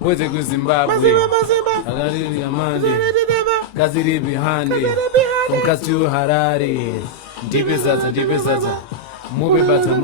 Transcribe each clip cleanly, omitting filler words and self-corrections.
Weze kuZimbabwe Agariri Yamande Gaziri Bihande From Kastu Harare Ndipe Sadza Mube Bata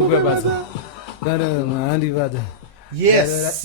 Yes.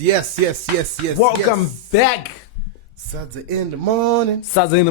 Welcome back. Sadza in the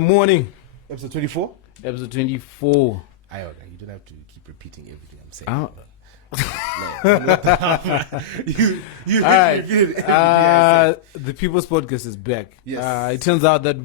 morning. Episode 24. Episode 24. You don't have to keep repeating everything I'm saying. You repeated everything. The People's Podcast is back. Yes. It turns out that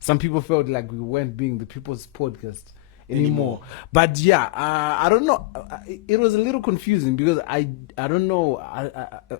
some people felt like we weren't being the People's Podcast anymore. But I don't know. It was a little confusing because I don't know.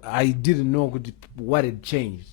I didn't know what had changed.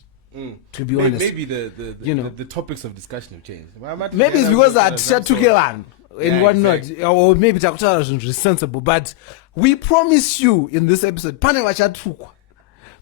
To be honest, maybe the topics of discussion have changed. Maybe it's because I took a one and whatnot, exactly. Or maybe it's sensible. But we promise you in this episode, pane vachatukwa,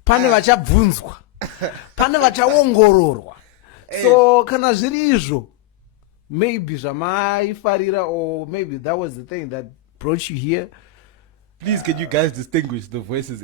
pane vachabvunzwa, pane vachaongororwa. So kana zviri izvo, maybe zvamaifarira, or maybe that was the thing that brought you here. Please, can you guys distinguish the voices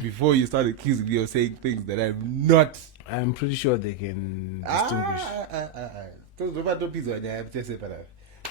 before you start accusing me of saying things that I'm not? I'm pretty sure they can distinguish.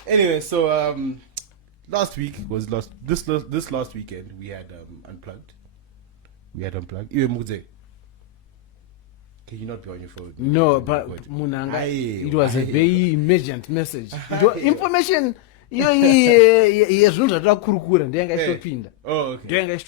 Anyway, so last week was this last weekend we had Unplugged. Even Muze. Can you not be on your phone? No, but Munanga, it was a very emergent message. Information. Oh, okay.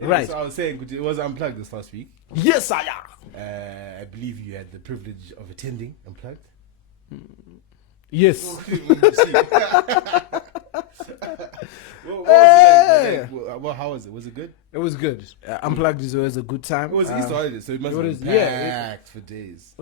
Right. So I was saying it was Unplugged this last week. Yes, I am. I believe you had the privilege of attending Unplugged. Yes. What was it like? Well, how was it? Was it good? It was good. Unplugged is always a good time. It was Easter holiday, so it must have been packed for days.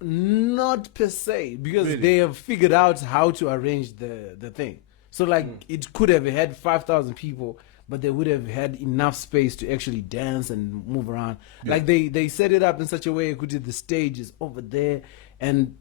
Not per se, because they have figured out how to arrange the thing. So it could have had 5,000 people, but they would have had enough space to actually dance and move around. Yeah. Like they set it up in such a way the stage is over there and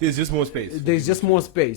there's just more space.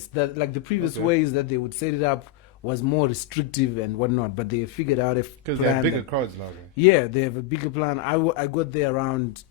That like the previous ways that they would set it up was more restrictive and whatnot, but they figured out because they have bigger crowds now. Yeah, they have a bigger plan. I got there around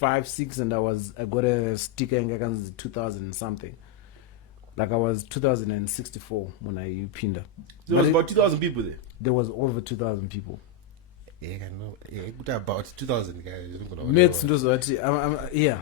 5-6 and I got a sticker in 2000 and something. Like I was 2064 when I pinned her. There was about 2,000 people there. There was over 2,000 people. Yeah, I know. Yeah, about 2,000 guys. Yeah.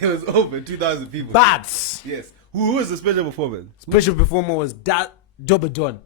There was over 2,000 people. But yes, who was the special performer? Special performer was Dobadon.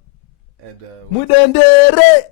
And Mudendere.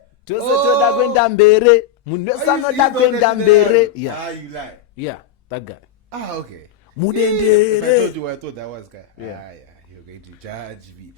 Yeah. You lie. Yeah, that guy. Okay. Mudendere. I thought that was guy. Yeah. You're going to judge me.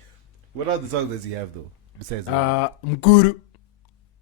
What other songs does he have though? Besides Mkuru.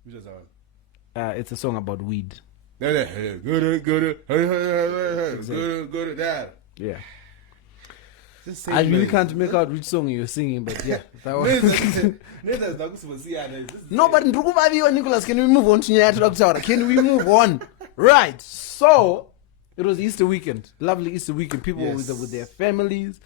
Which is that one? It's a song about weed. Go to that. Yeah. I really can't make out which song you're singing, but yeah. That was no, but Nicholas, can we move on to Can we move on? Right. So it was Easter weekend. Lovely Easter weekend. People with their families,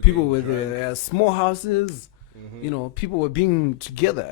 people with their small houses. Mm-hmm. People were being together.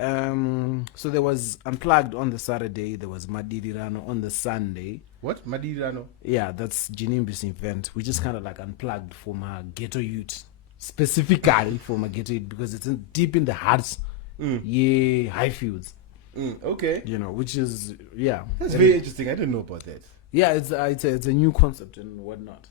So there was Unplugged on the Saturday. There was Madirirano on the Sunday. What? Madirirano? Yeah, that's Jinimbi's event. We just kind of like unplugged for my ghetto youth. Specifically for my ghetto youth because it's deep in the hearts. High fields. Okay. Which is, yeah. That's very interesting. I didn't know about that. Yeah, it's a new concept and whatnot.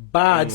But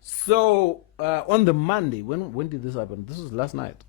so on the Monday, when did this happen? This was last night.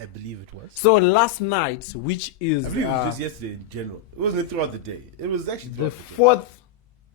I believe it was. So last night, which is I believe it was just yesterday in general. It wasn't throughout the day. It was actually the 4th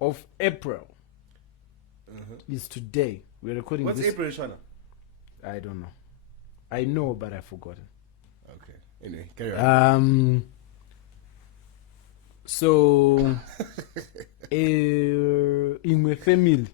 of April. Is today. We're recording. What's this. April, Shana? I don't know. I know, but I've forgotten. Okay. Anyway, carry on. So, in my family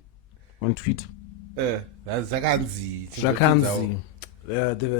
on Twitter. That's Zakanzi.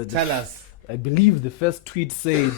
Tell us. I believe the first tweet said,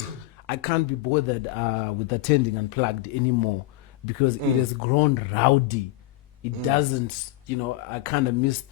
I can't be bothered with attending Unplugged anymore because it has grown rowdy. It doesn't, I kind of miss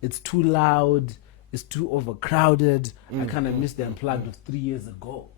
it's too loud, it's too overcrowded. I kind of miss the Unplugged of 3 years ago.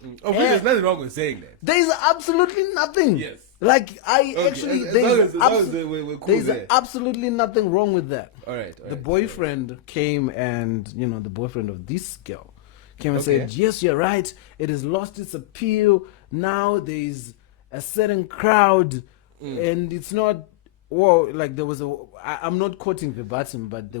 There's nothing wrong with saying that. There is absolutely nothing. Yes. Like As long as we're cool there's there. absolutely nothing wrong with that. All right. The boyfriend came and, the boyfriend of this girl came and said, yes, you're right. It has lost its appeal. Now there's a certain crowd and it's not, there was I'm not quoting verbatim, but there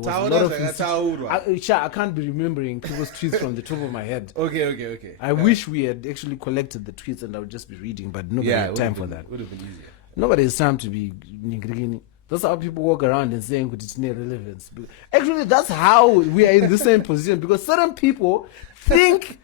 was a lot of, I can't be remembering people's tweets from the top of my head. Okay. I wish we had actually collected the tweets and I would just be reading, but nobody had time for that. Would have been easier. Nobody has time to be nigrini. That's how people walk around and saying it's near relevance. Actually, that's how we are in the same position, because certain people think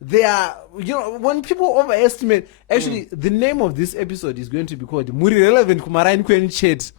they are, when people overestimate, actually, the name of this episode is going to be called Murirelevant Kumarain Kweni Chet.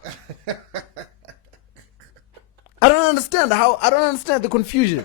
I don't understand the confusion.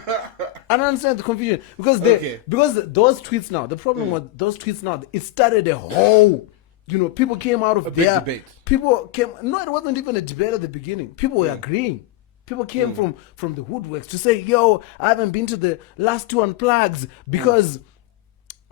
Because because those tweets now, the problem with those tweets now, it started a whole, people came out of their debate. People came, no, it wasn't even a debate at the beginning. People were agreeing. People came from the woodworks to say, yo, I haven't been to the last two Unplugs because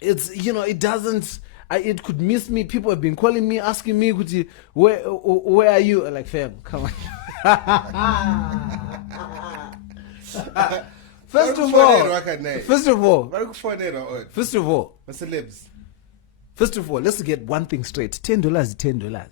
it's, it doesn't, it could miss me. People have been calling me, asking me, where are you? Like, fam, come on. First of all, let's get one thing straight. $10 is $10.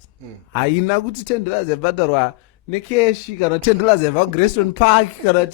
Haina kuti $10 yabhadharwa nekeshi kana $10 yabva Grayson Park kana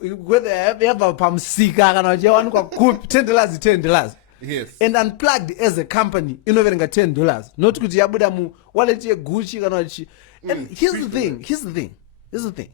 whether yabva pamusika kana yawanikwa kupi, $10 is $10. Yes. And Unplugged as a company inoverenga $10. Not kuti yabuda mu wallet yeGucci kana chi. And here's the thing.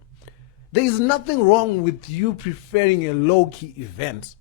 There is nothing wrong with you preferring a low-key event.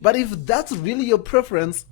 But if that's really your preference,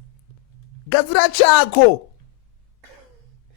gadzira chako.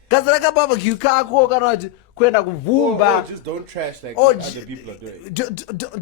Gadzira kabarbecue kako kana kwenda kuvumba. Or just don't trash like other people are doing.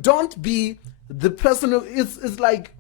Don't be the person who it's like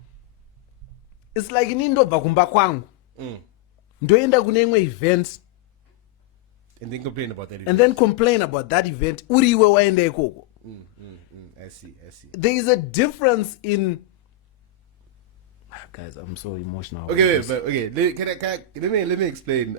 inindo bakumba kwangu. Ndoenda kune imwe event and then complain about that event. Uriwe waenda ikoko. I see. There is a difference in. Guys, I'm so emotional. Okay. Let me explain,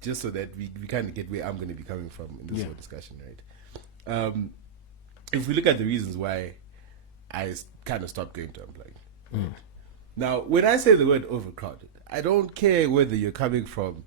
just so that we kind of get where I'm going to be coming from in this whole discussion, right? If we look at the reasons why I kind of stopped going to Unplugged. Now, when I say the word overcrowded, I don't care whether you're coming from,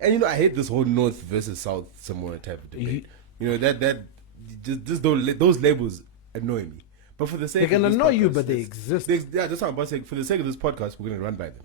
and I hate this whole North versus South Samoa type of debate. Those labels annoy me. But for the sake they can of this annoy podcast, you, but they exist. That's what I'm about to say. For the sake of this podcast, we're going to run by them.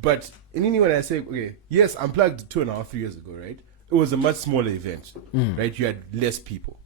But in any way, I say, yes, Unplugged 2.5-3 years ago, right? It was a much smaller event, right? You had less people,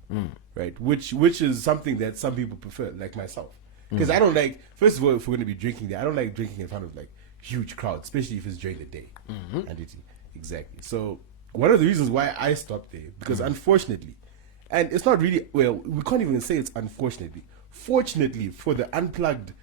right? Which is something that some people prefer, like myself. Because I don't like, first of all, if we're going to be drinking there, I don't like drinking in front of like huge crowds, especially if it's during the day. Exactly. So one of the reasons why I stopped there, because unfortunately, and it's not really, we can't even say it's unfortunately. Fortunately for the Unplugged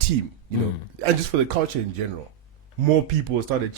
team, and just for the culture in general, more people started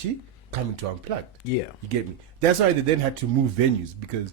coming to Unplugged. Yeah. You get me? That's why they then had to move venues, because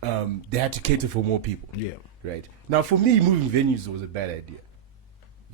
they had to cater for more people. Yeah. Right? Now, for me, moving venues was a bad idea.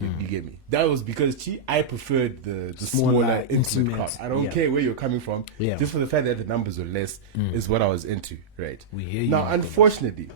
You get me? That was because I preferred the smaller, intimate crowd. I don't care where you're coming from. Yeah. Just for the fact that the numbers were less is what I was into, right? We hear you. Now, unfortunately,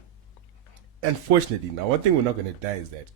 now one thing we're not going to deny is that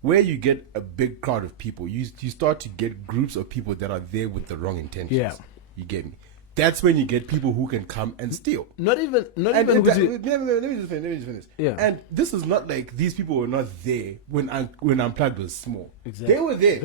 where you get a big crowd of people, you start to get groups of people that are there with the wrong intentions. Yeah. You get me? That's when you get people who can come and steal. Let me just finish. Yeah. And this is not like these people were not there when Unplugged was small. Exactly. They were there.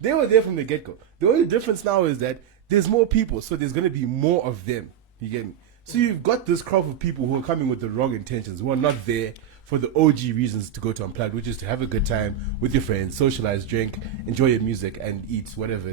They were there from the get-go. The only difference now is that there's more people, so there's going to be more of them. You get me? So you've got this crowd of people who are coming with the wrong intentions, who are not there for the OG reasons to go to Unplugged, which is to have a good time with your friends, socialize, drink, enjoy your music, and eat whatever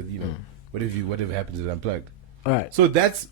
whatever happens at Unplugged. All right. So that's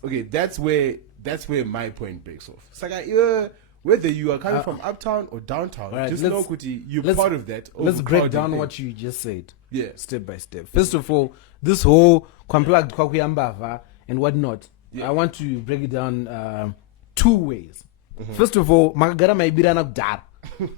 where my point breaks off. It's like whether you are coming from uptown or downtown, right, just know Kuti, you're part of that. Let's break down what you just said. Yeah. Step by step. First of all, this whole Unplugged Kwakuyambava and whatnot, I want to break it down 2 ways. First of all, Magara Maibirana Dar. They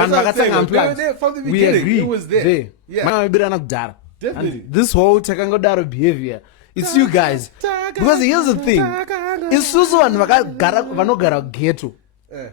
were there from the beginning. It was there. Yeah. Definitely. And this whole takangodaro behavior, it's you guys. Because here's the thing. It's also vanogara ghetto.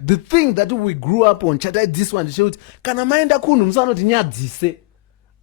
The thing that we grew up on, chata this one, showed, kana maenda kunu msanoti nyadzise.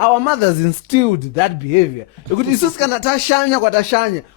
Our mothers instilled that behavior.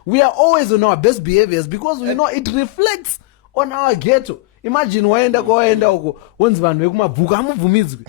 We are always on our best behaviors because we know it reflects on our ghetto. Imagine waenda uko wenzi vanhu vekumabvuku amubvumidzwi.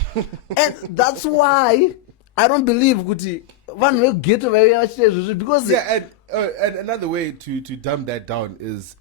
And that's why I don't believe kuti vanhu veghetto vaiachita izvozvo because and another way to dumb that down is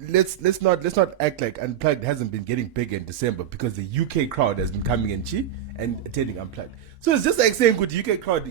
let's not act like Unplugged hasn't been getting big in December because the UK crowd has been coming in cheap and attending Unplugged. So it's just like saying good UK crowd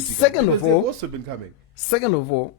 second of all, they've also been coming. Second of all,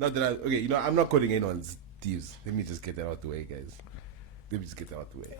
not that I'm not calling anyone's thieves. Let me just get that out the way, guys. Let me just get that out the way.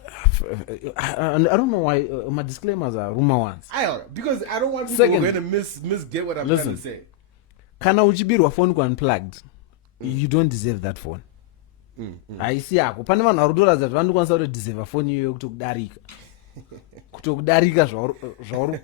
I don't know why my disclaimers are rumor ones. Because I don't want people who are going to misget what I'm trying to say. Kana uchibirwa phone ku Unplugged, you don't deserve that phone. Haisi yako. Pane vanhu varutoradza kuti vanokwanisa kutodeserva phone iyoyo kutokudarika zvauri.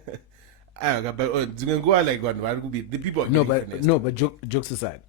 The people are but jokes aside,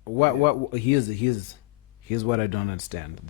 here's what I don't understand.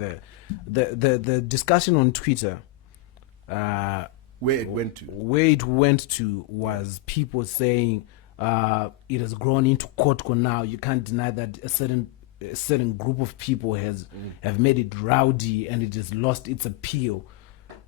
The discussion on Twitter, where it went to was people saying it has grown into Kotko now. You can't deny that a certain group of people have made it rowdy and it has lost its appeal,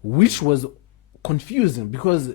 which was confusing because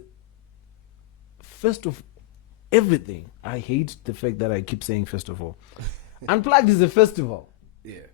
first of everything, I hate the fact that I keep saying first of all. Unplugged is a festival. Yeah.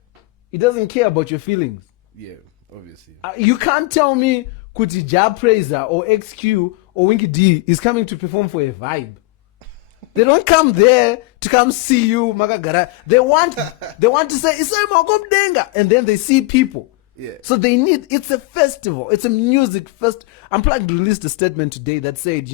It doesn't care about your feelings. Yeah, obviously. You can't tell me Kuti Ja Praiser or XQ or Winky D is coming to perform for a vibe. They don't come there to come see you, Magagara. They want to say, Isai Magom Denga, and then they see people. Yeah. So it's a festival. It's a music fest. Unplugged released a statement today that said,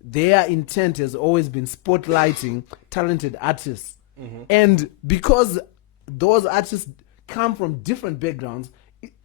their intent has always been spotlighting talented artists. Mm-hmm. And because those artists come from different backgrounds,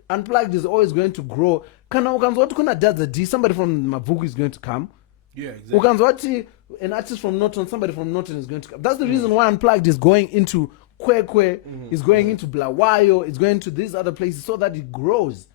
Unplugged is always going to grow. Somebody from Mavuku is going to come. Yeah, exactly. An artist from Norton, somebody from Norton is going to come. That's the reason why Unplugged is going into Kwekwe, is going into Blawayo, is going to these other places so that it grows.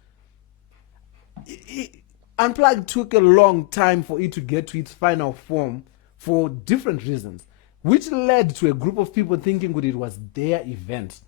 Unplugged took a long time for it to get to its final form for different reasons, which led to a group of people thinking that it was their event.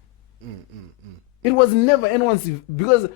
It was never anyone's because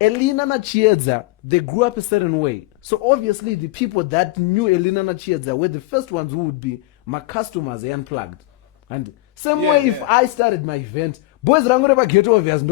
Elina and Chiedza, they grew up a certain way. So obviously the people that knew Elina and Chiedza were the first ones who would be my customers Unplugged. And same way if I started my event, boys rangoreva ghetto obvious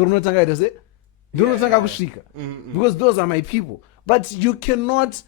because those are my people. But you cannot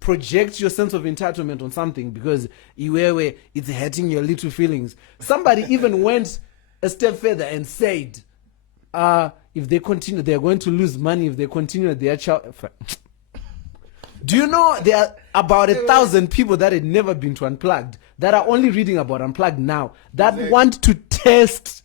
project your sense of entitlement on something because it's hurting your little feelings. Somebody even went a step further and said, if they continue, they're going to lose money if they continue their child. Do you know there are about 1,000 people that had never been to Unplugged that are only reading about Unplugged now that want to test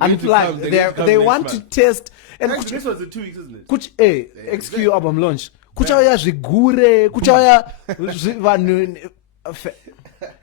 Unplugged. They want to test. And this was in 2 weeks, isn't it? XQ album launch. Kuchaya Zigure, Kuchaya.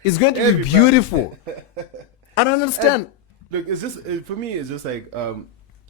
It's going to be beautiful. I don't understand. Look, it's just for me. It's just like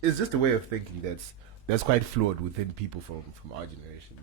it's just a way of thinking that's quite flawed within people from our generation.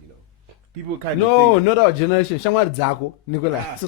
People kind of think, not our generation. Shangwari Zako, Nicolas.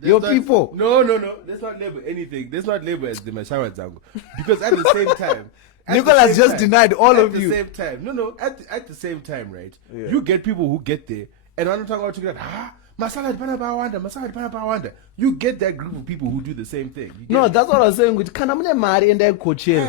Your people. No. Let's not label anything. Let's not label as the Shangwari Zako because at the same time. Nicolas just denied all of you. At the same time. No. At the same time, right? Yeah. You get people who get there, and I'm not talking about Masala. You get that group of people who do the same thing. No, that's what I was saying. With Kanamne Mari and their coaching.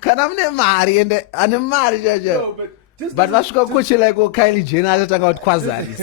Kanamne Mari and the Mari. No, but let's go coach like Kylie Jenner talking about Quasaris.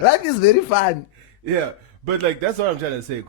Life is very fun. Yeah. But that's what I'm trying to say,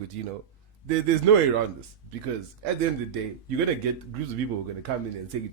there's no way around this because at the end of the day, you're gonna get groups of people who are gonna come in and say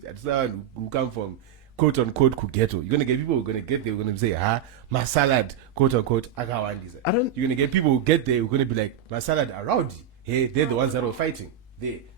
who come from quote unquote Kugeto. You're gonna get people who are gonna get there who are gonna say, my salad, quote unquote, You're gonna get people who get there who are gonna be like, my salad are rowdy. Hey, they're the ones that are fighting.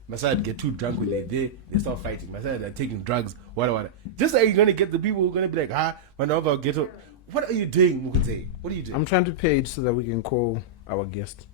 My side get too drunk when they're there, they start fighting. My side they're taking drugs, whatever. Just like you're gonna get the people who are gonna be like, whenever ghetto. What are you doing, Mukute? What are you doing? I'm trying to page so that we can call our guest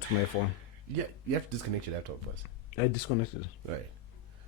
to my phone. Yeah, you have to disconnect your laptop first. I disconnected. Right.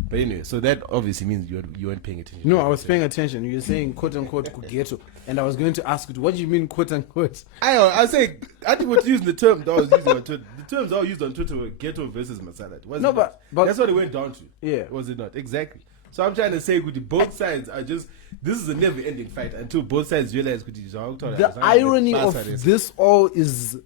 But anyway, so that obviously means you weren't paying attention. No, I was paying attention. You're saying quote unquote ghetto, and I was going to ask you, what do you mean quote unquote? I say I think what using the term that I was using on Twitter. The terms I was used on Twitter were ghetto versus Masala. No, but that's what it went down to. Yeah, was it not? Exactly. So I'm trying to say, with both sides are just this is a never-ending fight until both sides realize. The irony of this all is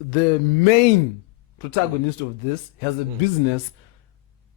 the main protagonist of this has a business.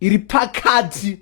Iripakati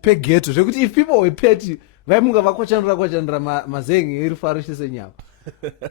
pegeto. If people were petty, I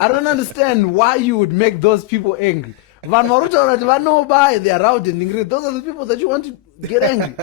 don't understand why you would make those people angry. They are around and those are the people that you want to get angry.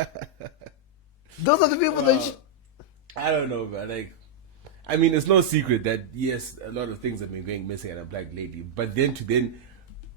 Those are the people that I don't know, man. Like, I mean, it's no secret that yes, a lot of things have been going missing at a black lady, but then to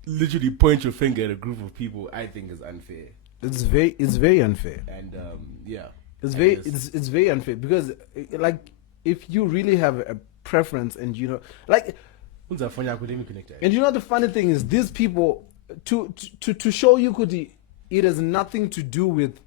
literally point your finger at a group of people, I think is unfair. It's very unfair. And yeah, it's very unfair because like if you really have a preference and you know like, and you know the funny thing is these people to show you could it has nothing to do with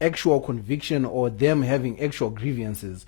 actual conviction or them having actual grievances.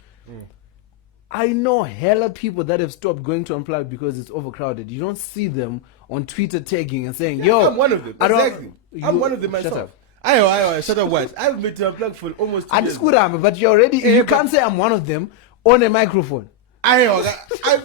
I know hella people that have stopped going to Unplugged because it's overcrowded. You don't see them on Twitter tagging and saying, "Yo, I'm one of them." Exactly. I'm one of them myself. Shut up. I shut up. What? I've been to Unplugged for almost 2 years. But you already you can't say I'm one of them on a microphone. I'm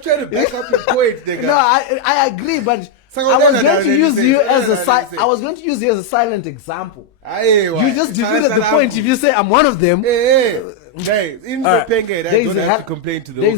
trying to back up your point, nigga. No, I agree, but I was going to use you as a silent example. You just defeated the point if you say I'm one of them. There's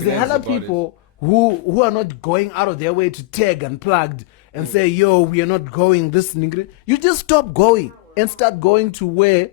a hella people who are not going out of their way to tag Unplugged and say, yo, we are not going this nigga. You just stop going and start going to where,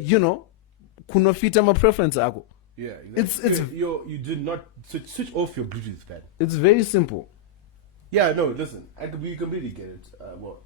you know, kunofita my preference ako. Yeah, exactly. You did not switch off your Bluetooth, man. It's very simple. Yeah, no, listen, we completely get it. I was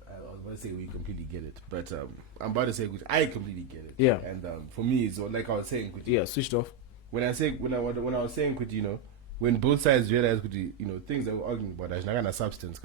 going to say we completely get it, but I'm about to say I completely get it. Yeah. And for me, it's like I was saying, switched off. When I was saying, you know, when both sides realize, you know, things that we're arguing about, there's not gonna substance,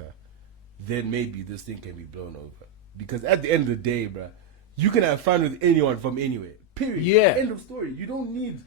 then maybe this thing can be blown over. Because at the end of the day, bruh, you can have fun with anyone from anywhere. Period. Yeah. End of story. You don't need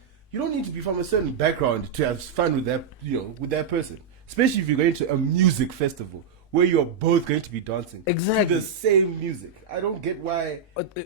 to be from a certain background to have fun with that, you know, with that person. Especially if you're going to a music festival where you're both going to be dancing exactly to the same music. I don't get why.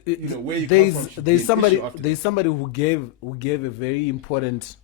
You know, where you come from. There's somebody who gave a very important,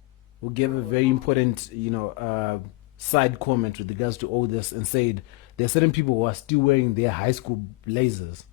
you know, side comment with regards to all this and said there are certain people who are still wearing their high school blazers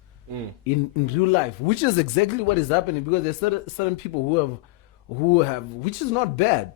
in real life, which is exactly what is happening because there's certain people who have, which is not bad.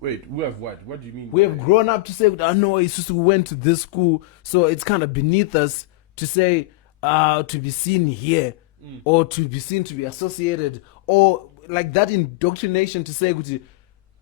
Wait, who have what? What do you mean? We have grown up to say, I know it's just we went to this school, so it's kind of beneath us to say, to be seen here, or to be seen to be associated, or like that indoctrination to say,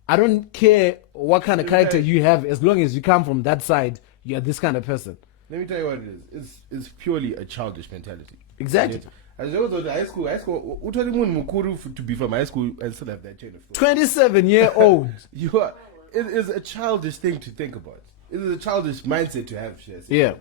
I don't care what kind of character you have, as long as you come from that side, you're this kind of person. Let me tell you what it is. It's purely a childish mentality. Exactly. As I was at high school, to be from high school and still have that chain of thought. 27-year-old. It is a childish thing to think about. It is a childish mindset to have. Yeah.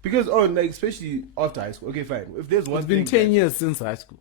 Because especially after high school. Okay, fine. If there's one, it's been 10 years since high school.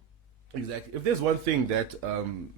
Exactly. If there's one thing that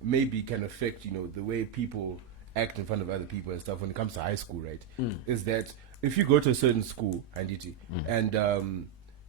maybe can affect, you know, the way people act in front of other people and stuff when it comes to high school, right? Is that if you go to a certain school, and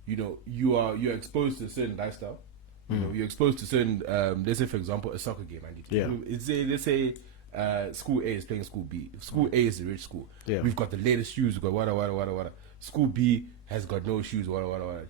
you know, you're exposed to a certain lifestyle. You know, you're exposed to certain, let's say, for example, a soccer game. Let's say school A is playing school B. If school A is a rich school, we've got the latest shoes, we've got wada. School B has got no shoes, wada.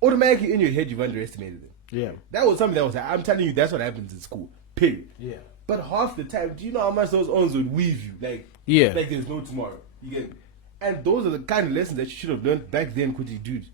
Automatically in your head, you've underestimated them. Yeah. That was something that was like, I'm telling you, that's what happens in school. Period. Yeah. But half the time, do you know how much those owns would weave you? Like there's no tomorrow. You get, and those are the kind of lessons that you should have learned back then, dude.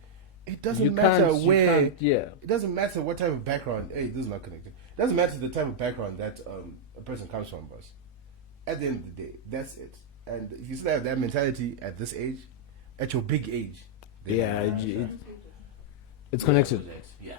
It doesn't matter where. It doesn't matter what type of background. Hey, this is not connected. It doesn't matter the type of background that a person comes from, boss. At the end of the day, that's it. And if you still have that mentality at this age, at your big age, It's connected. Yeah.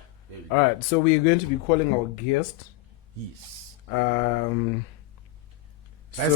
All right. So we're going to be calling our guest. Yes. Vice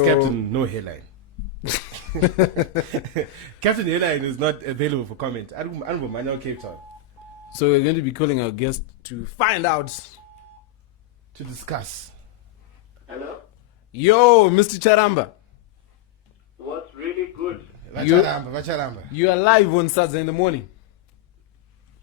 Captain, no hairline. Captain Hairline is not available for comment. I don't know Cape Town. So we're going to be calling our guest to find out, to discuss. Hello? Yo, Mr. Charamba. What's really good? Vacharamba. You are live on Sadza in the morning.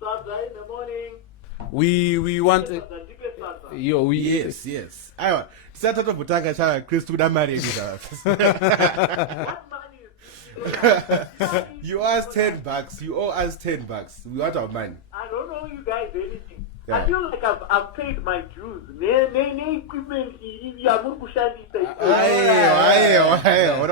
Sadza in the morning. We want... Yes. Aiwa. Tisatata butanga cha Kristu da mari What money is You owe us $10. You owe us $10. We want our money. I don't owe you guys anything. Yeah. I feel like I've paid my dues. Ne equipment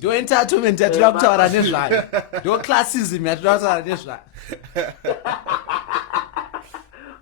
Do entitlement yatira kutaura nezvayo. Do classism yatira kutaura nezvayo.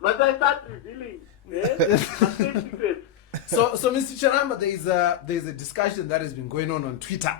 But I start revealing. So Mr. Charamba, there's a discussion that has been going on Twitter.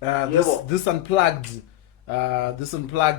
This unplugged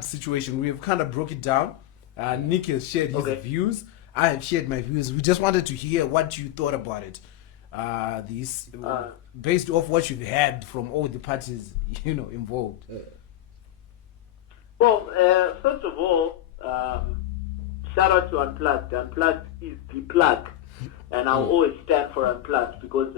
situation. We've kind of broke it down. Nick has shared his views. I have shared my views. We just wanted to hear what you thought about it. Based off what you've had from all the parties, involved. Well, first of all, shout out to Unplugged. Unplugged is the plug, and I'll always stand for Unplugged because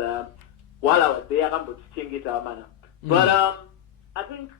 while I was there, I'm going to change it our manner. But I think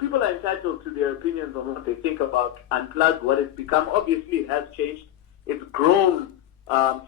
people are entitled to their opinions on what they think about Unplugged, what it's become. Obviously, it has changed. It's grown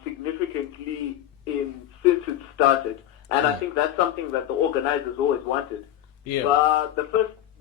significantly since it started, and I think that's something that the organizers always wanted. Yeah.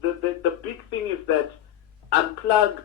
The big thing is that Unplugged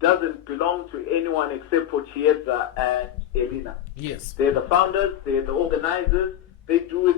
doesn't belong to anyone except for Chiesa and Elena. Yes. They're the founders, they're the organizers, they do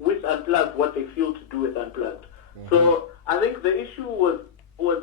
with Unplugged what they feel to do with Unplugged. So I think the issue was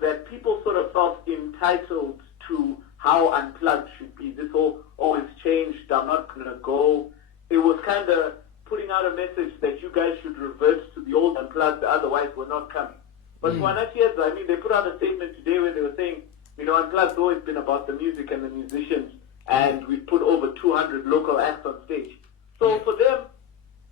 that people sort of felt entitled to how Unplugged should be. This whole, it's changed, I'm not going to go. It was kind of putting out a message that you guys should revert to the old Unplugged, otherwise we're not coming. But they put out a statement today where they were saying, Unplugged's always been about the music and the musicians, and we put over 200 local acts on stage. So for them,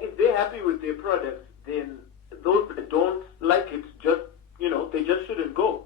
if they're happy with their product, then those that don't like it, they just shouldn't go.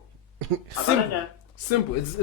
Simple. It's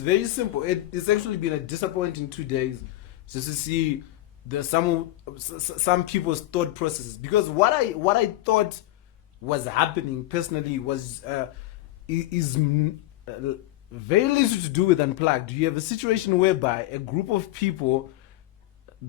very simple. It's actually been a disappointing 2 days just to see some people's thought processes, because what I thought was happening personally was is very little to do with Unplugged. You have a situation whereby a group of people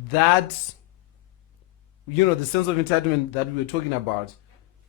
that, the sense of entitlement that we were talking about,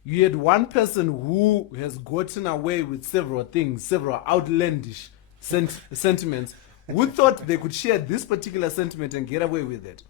you had one person who has gotten away with several things, several outlandish sentiments, who thought they could share this particular sentiment and get away with it.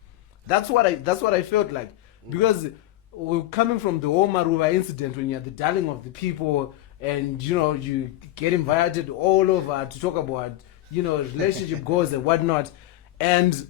That's what I felt like, because we're coming from the Maruva incident, when you're the darling of the people, and you get invited all over to talk about relationship goals and whatnot, and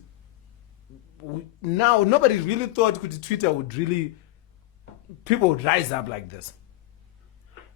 now nobody really thought Twitter people would rise up like this.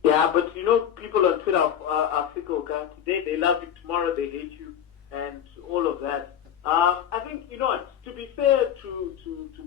Yeah, but people on Twitter are fickle. Today they love you, tomorrow they hate you, and all of that. I think to be fair to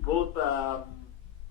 both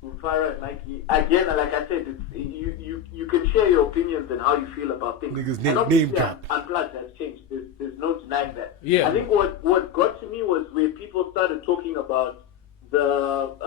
Rufara and Mikey, again, like I said, you can share your opinions and how you feel about things. Niggas name drop. Unplugged has changed. There's no denying that. Yeah. I think what got to me was where people started talking about the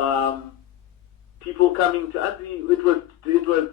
people coming to us. It was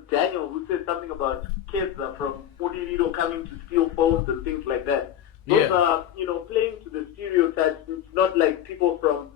Daniel who said something about kids from Murirelevant coming to steal phones and things like that. Those are, playing to the stereotypes. It's not like people from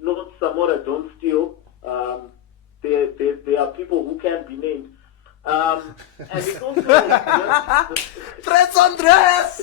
North Samora don't steal. There are people who can't be named. And it's also threats on threats.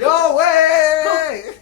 Yo way.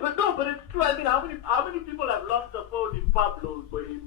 But it's true. I mean, how many people have lost a phone in Pablo's or in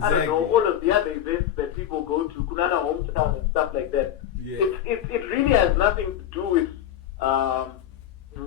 I don't Exactly. know, all of the other events that people go to, Kunana Hometown and stuff like that. Yeah. It really has nothing to do with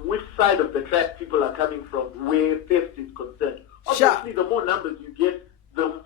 which side of the track people are coming from, where theft is concerned. Obviously, the more numbers you get, the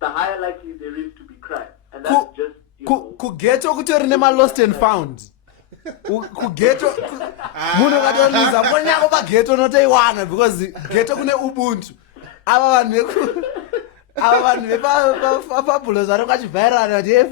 higher likely there is to be crime. And that's just, Cool. kugeto kutori nema-lost and found. Kugeto munhu katoluza ponyako pageto notoiwana because geto kune ubuntu. Ava vanhu vepabhulo zvari kwachivhairana kuti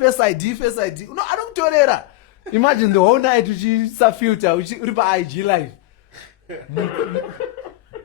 face id no anokutorera. Imagine the whole night uchisafilter uri pa-IG live.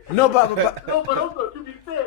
No, but also to be fair,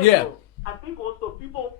yeah. Though, I think also people.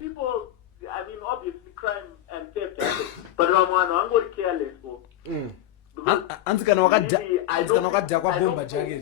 I mean, obviously, crime and theft happen, but I'm going careless. I don't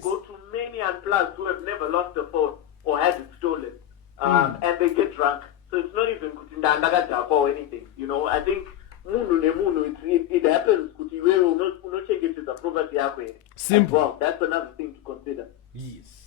go to many unplugged who have never lost a phone or had it stolen, and they get drunk. So it's not even kutindandaka or anything. You know, I think it happens. The property. Simple. Well, that's another thing to consider. Yes.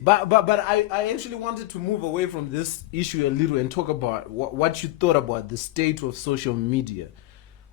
But I actually wanted to move away from this issue a little and talk about what you thought about the state of social media,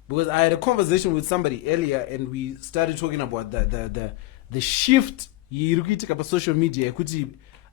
because I had a conversation with somebody earlier and we started talking about the shift about social media.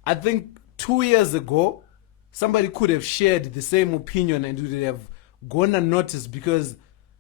I think 2 years ago somebody could have shared the same opinion and would have gone unnoticed because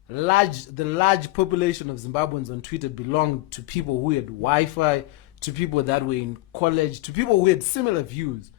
the large population of Zimbabweans on Twitter belonged to people who had Wi-Fi, to people that were in college, to people who had similar views.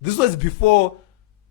This was before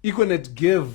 Econet gave,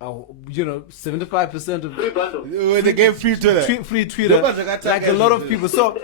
75% of Free bundle. When they gave free Twitter. Free Twitter, like a lot of people. So,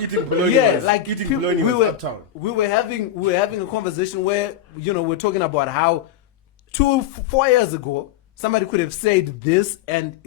eating bologna we were having a conversation where we're talking about how 4 years ago somebody could have said this and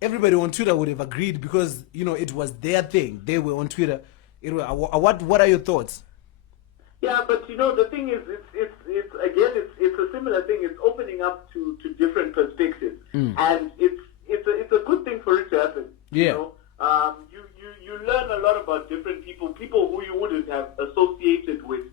everybody on Twitter would have agreed because it was their thing. They were on Twitter. What are your thoughts? Yeah, but the thing is, it's a similar thing. It's opening up to different perspectives, and it's a good thing for it to happen. Yeah. You learn a lot about different people who you wouldn't have associated with,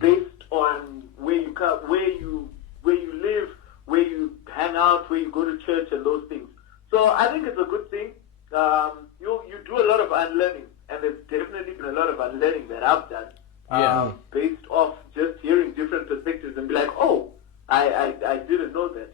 based on where you live, where you hang out, where you go to church, and those things. So I think it's a good thing. You do a lot of unlearning. And there's definitely been a lot of unlearning that I've done, based off just hearing different perspectives and be like, oh, I didn't know that.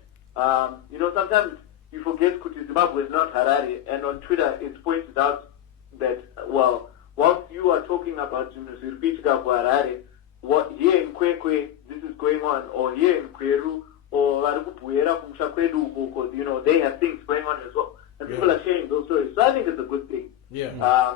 Sometimes you forget Kuti Zimbabwe is not Harare, and on Twitter it's pointed out that, well, whilst you are talking about Zirbichika for Harare, what here in Kwekwe this is going on, or here in Kweru, or Varukupuera Kumshakwedu, because they have things going on as well, and people are sharing those stories. So I think it's a good thing. Yeah.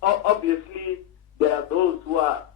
Obviously, there are those who are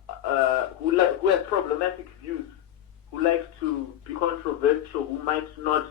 who have problematic views, who like to be controversial, who might not,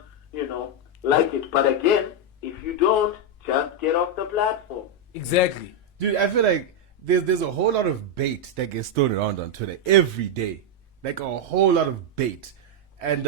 like it. But again, if you don't, just get off the platform. Exactly, dude. I feel like there's a whole lot of bait that gets thrown around on Twitter every day, like a whole lot of bait, and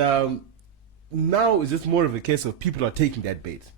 now it's just more of a case of people are taking that bait,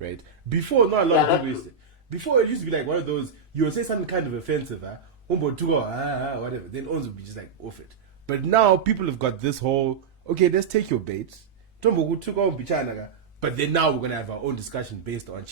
right? Before, not a lot of people used to. Before, it used to be like one of those, you would say something kind of offensive, whatever, then others would be just like off it. But now people have got this whole, okay, let's take your bait, but then now we're going to have our own discussion based on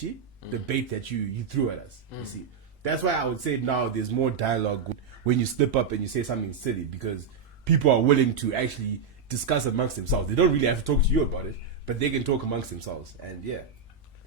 the bait that you threw at us. You see, that's why I would say now there's more dialogue when you slip up and you say something silly, because people are willing to actually discuss amongst themselves. They don't really have to talk to you about it, but they can talk amongst themselves. And yeah,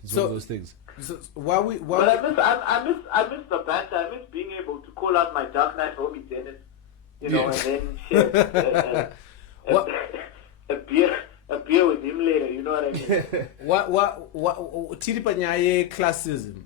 it's one of those things. So but I miss the banter. I miss being able to call out my Dark Knight homie Dennis, and then share a beer with him later. You know what I mean? What Tiripanyaye classism?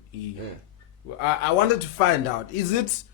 I wanted to find out, is it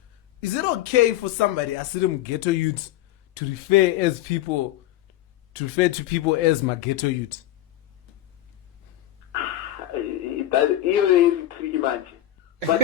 okay for somebody asirim ghetto youth to refer to people as my ghetto youth? That's really tricky, man. But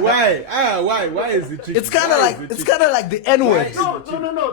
why is it tricky? It's kind of like the N-word.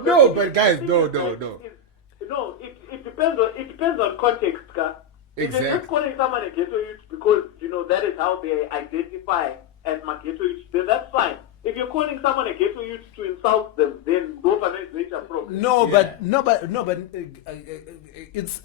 No, but guys, no. No, it depends on context, ka. If Exactly. you're just calling someone a ghetto youth because that is how they identify as my ghetto youth, then that's fine. If you're calling someone a ghetto youth to insult them, then go for a problem. But it's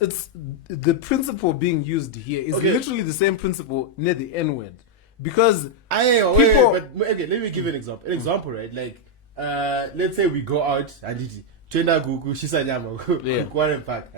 the principle being used here is literally the same principle near the N-word, because okay, let me give you an example. An example, right? Like, let's say we go out and eat Chena Gugu Shisanyama Quarren Park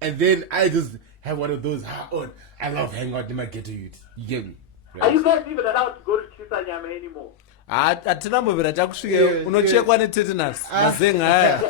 and then I just have one of those. I love hanging out in my ghetto youth. You get me? Right? Are you guys even allowed to go to Kisanyama anymore? hatina mbovera takusvike unochekwa netetanus mazenga aya.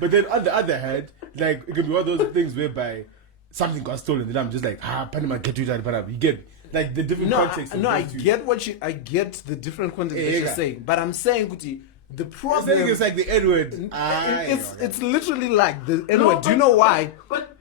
But then on the other hand, like it could be one of those things whereby something got stolen, then I'm just like, Panama get you that. You get like the different context. I get the different context that you're saying, but I'm saying, Kuti, the problem is like the N-word. It's literally like the N-word. Do you know why? But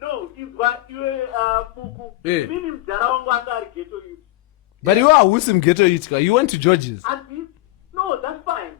no, if you Fuku, but you are Wusim Ghetto Yitka. You went to George's. No, that's fine.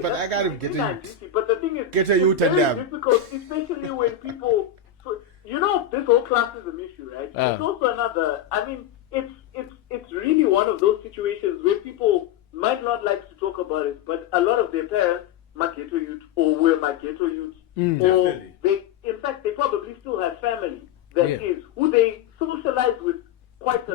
But I got him Ghetto Youth. But the thing is, Ghetto Youth and them. Difficult, especially when people. So, this whole classism issue, right? It's also another. I mean, it's really one of those situations where people might not like to talk about it, but a lot of their parents, my ghetto youth, or were my ghetto youth, or they, in fact, they probably still have family that is who they socialize with quite a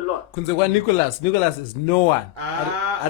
lot. Kunzekwa Nicholas is no one. I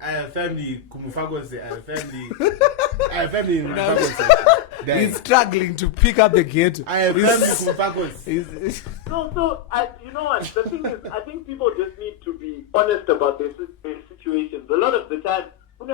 have family. Kumufagose. I have family in Kumufagose. He's struggling to pick up the ghetto. I have family Kumufagose. So you know what? The thing is, I think people just need to be honest about their situations. A lot of the time, they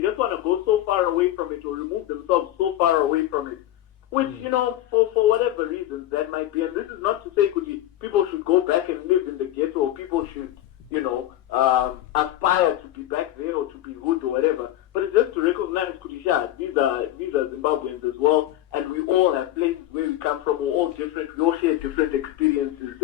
just want to go so far away from it or remove themselves so far away from it. Which, for whatever reasons that might be. And this is not to say, people should go back and live in the ghetto, or people should, aspire to be back there or to be hood or whatever. But it's just to recognize, these are Zimbabweans as well, and we all have places where we come from. We're all different. We all share different experiences,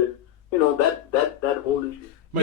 and that whole issue. I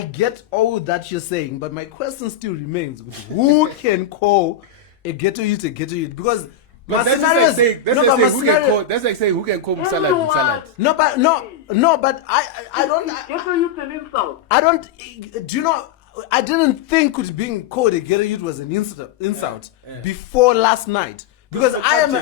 get all that you're saying, but my question still remains: who can call a ghetto youth a ghetto youth? Because that's like saying who can call Musala. No, but I don't. Ghetto youth an insult. I don't. Do you know? I didn't think being called a ghetto youth was an insult before last night, because I am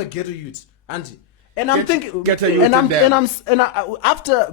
a ghetto youth, Auntie. And I'm thinking,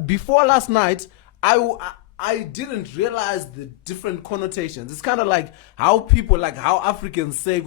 before last night, I didn't realize the different connotations. It's kind of like how people, like how Africans say,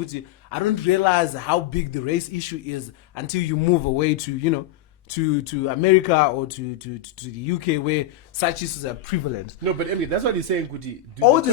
I don't realize how big the race issue is until you move away to, to America or to the UK, where such issues are prevalent. No, but Emily, that's what he's saying, Kuti. All the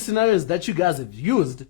scenarios that you guys have used,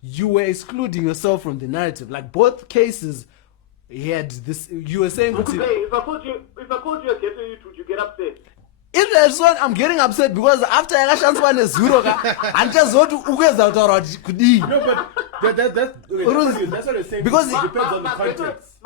you were excluding yourself from the narrative. Like both cases. He had this. You were saying, if I called you a ghetto youth, would you get upset? If there's one, I'm getting upset because after I chance one is zero, I'm just going to Kudi. No, but that's what I'm saying. Because it depends on the context.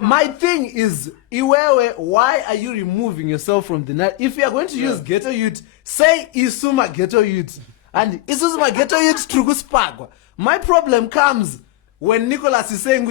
My thing is, Iwewe, why are you removing yourself from the night? If you are going to use ghetto youth, say Isuma ghetto youth, and Isuma ghetto youth truguspagwa. My problem comes when Nicholas is saying,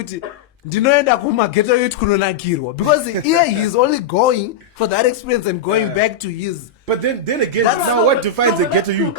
ndinoenda kuma ghetto youth kunonakirwa, because here he is only going for that experience and going back to his. But then again, what defines a ghetto youth?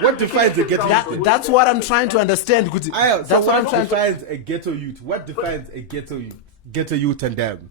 What defines a ghetto youth? That's what I'm trying to understand. That's what I'm trying to defines a ghetto youth. What defines a ghetto youth? Ghetto youth and them.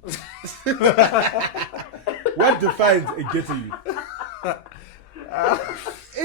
What defines a ghetto youth?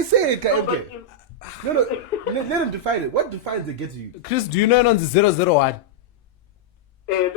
Say it, okay. No, let him define it. What defines a ghetto youth? Chris, do you know on the 001? Can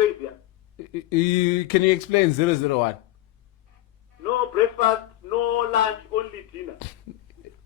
you explain 001? No breakfast, no lunch, only dinner.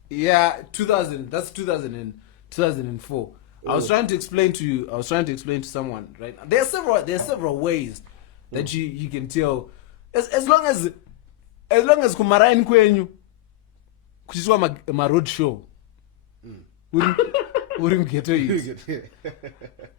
Yeah, 2000. That's 2004. I was trying to explain to someone, right? There are several ways that you can tell. As long as kumarain kwenyu kuchiswa ma road show. Uri mghetto youth.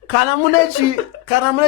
Kana mune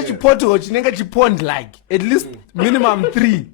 chipoto chinenge chipond like at least minimum 3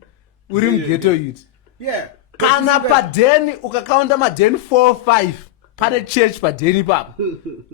uri mghetto youth. Yeah. Kana padeni ukakaunta madeni 4 5 pane church padeni papa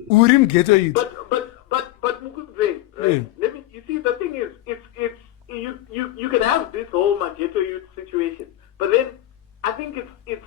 uri mghetto youth. But Mukuzwe, right? You see, the thing is, it's you can have this whole ghetto youth situation, but then I think it's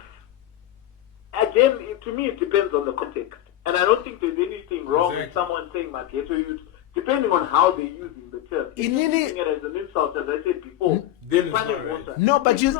again, to me, it depends on the context. And I don't think there's anything wrong with someone saying ghetto youth, depending on how they're using the term. If you're using it as an insult, as I said before, then it's fine. No, but it's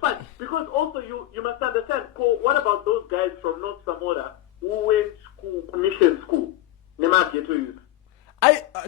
fine. Because also, you must understand, what about those guys from North Samora who went to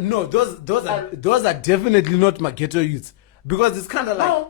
No, those are definitely not my ghetto youths. Because it's kind of like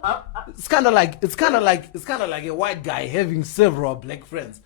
it's kind of like a white guy having several black friends.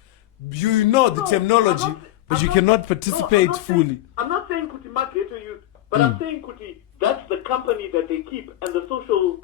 You know the terminology, but you cannot participate fully. I'm not saying kuti my ghetto youth, but I'm saying kuti that's the company that they keep and the social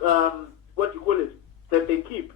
what you call it that they keep.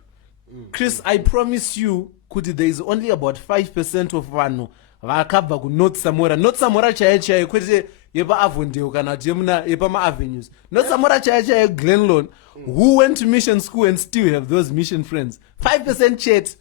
Chris, I promise you, kuti there is only about 5% of vanhu vakabva ku North Samora chaiye kwete yepa Avondale kana jemuna yepa ma avenues. North Samora chaiye Glenlawn, who went to mission school and still have those mission friends. 5% chat.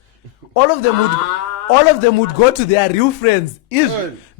All of them would go to their real friends.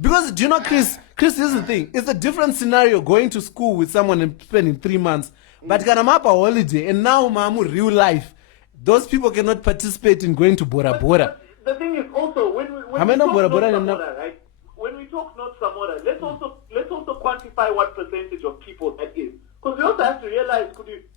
Because do you know, Chris, this is the thing. It's a different scenario going to school with someone and spending 3 months. But kanamapa holiday and now mamu real life. Those people cannot participate in going to Bora Bora. The thing is also when we talk North Samora, right? When we talk North Samora, let's also quantify what percentage of people that is. Because we also have to realize,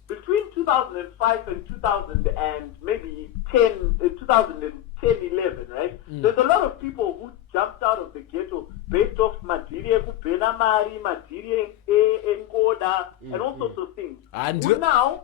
between 2005 and 2000 and maybe 2010, 11, right? There's a lot of people who jumped out of the ghetto based off Madiri, Kupena Mari, Madiri, Enkoda, and all sorts of things. And now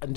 10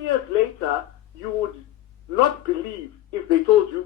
years later, you would not believe if they told you,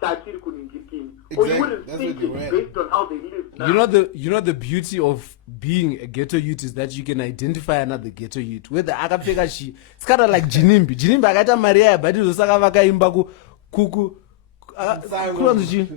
Tatiri Kuningikin, or you wouldn't think it based on how they live now. You know the beauty of being a ghetto youth is that you can identify another ghetto youth. Whether akapfeka shi, it's kind of like Jinimbi. Jinimbi akaita Maria, but it's vakaimba kuku. Where is it?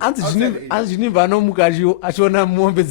Anti Jinimbi anomuka achiona mombe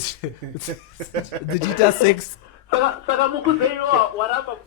digital sex. Saka mukuzeyo waramba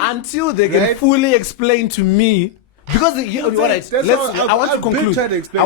until they can fully explain to me, because I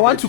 want to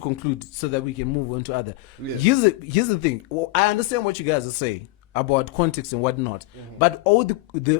conclude so that we can move on to other. Here's the thing. Well, I understand what you guys are saying about context and whatnot, but all the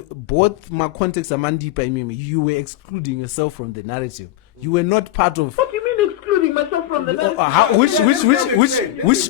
both my context and Mandipa and Mimi, you were excluding yourself from the narrative. You were not part of. What do you mean excluding myself from the narrative?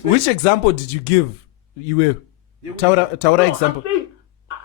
Which example did you give? You were Taura example.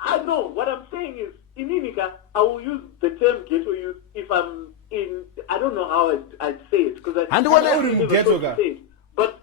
I know what I'm saying is in Inika, I will use the term ghetto youth if I'm in. I don't know how I'd say it because I don't ghetto say it. But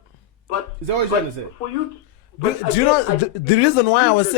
is that what you're trying to say? For you. Do you know the reason why I was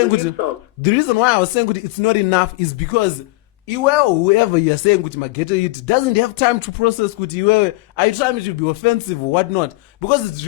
saying it's not enough is because whoever you're saying my ghetto youth doesn't have time to process are you trying to be offensive or whatnot, because it's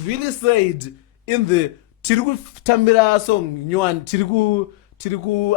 really said in the Tiriku Tambira song Nyuan Tiriku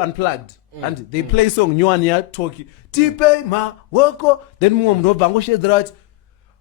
Unplugged, and they play song Nyuan ya Toki Tipe ma woko, then Mumno Bango Shedrat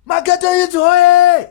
Ma ghetto youth hoye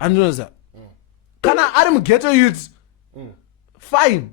and that Kana Adam ghetto youth fine.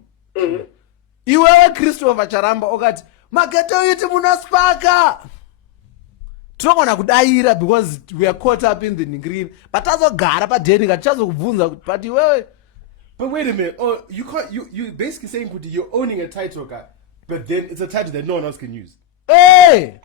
Iwewe Christopher Charamba okat Ma ghetto youth munaspaka. Tongona kudaira because we are caught up in the green, but azogara pa deni kachazo kubvunza but iwewe. But wait a minute. Oh, you can't. You basically saying you're owning a title, guy, but then it's a title that no one else can use. Hey!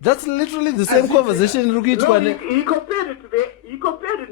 That's literally the same conversation. He compared it to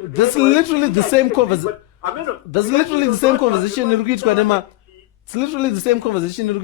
That's literally the same conversation. That's literally the same conversation. It's literally the same conversation in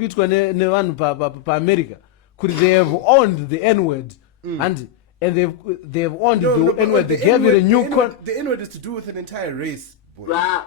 America. Could they have owned the N-word and they've owned the N-word. They gave it a new the N-word is to do with an entire race. I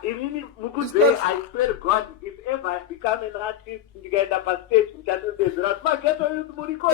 swear to God, if ever I become an artist, you get up a stage,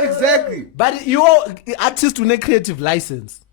exactly. But you're artist with a creative license.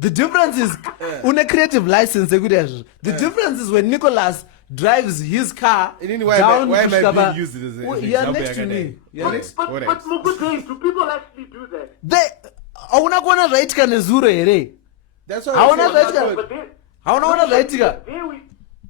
The difference is a creative license. The difference is when Nicholas drives his car down why to am I being used as an you're next to me. But Mugute, do people actually do that? That's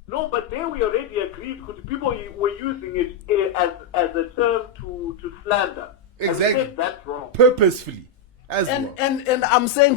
No, but there we already agreed because people were using it as a term to slander. Exactly. And that's wrong. Purposefully. And I'm saying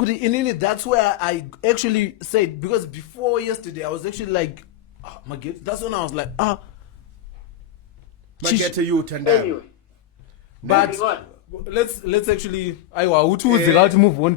that's where I actually said, because before yesterday I was actually like, that's when I was like, anyway. But let's actually move on.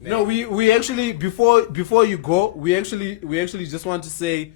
No, we actually before you go, we actually just want to say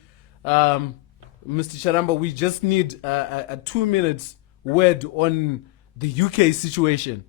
Mr. Charamba, we just need a 2 minutes word on the UK situation.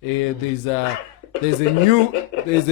There's a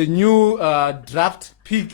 new draft pick,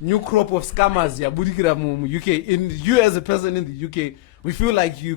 new crop of scammers. Yeah, budikira mu UK. In you as a person in the UK, we feel like you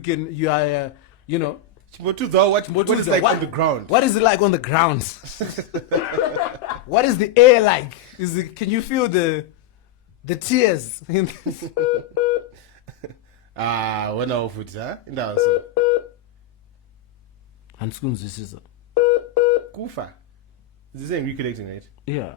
are, you know. What is like on the ground? What is it like on the ground? What is the air like? Can you feel the tears? When I foot, huh? In the house. And schools, this is Kufa. This is reconnecting, right? yeah.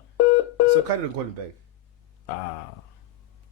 So can't even call him back.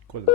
Call him back.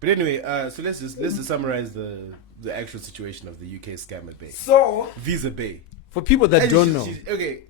But anyway, so let's just summarize the actual situation of the UK scam at Bay. So Visa Bay. for people that don't know, Okay,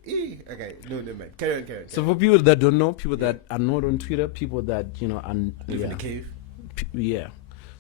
no, man. Carry on. so for people that don't know, people that are not on Twitter, people that Live in the cave. Yeah.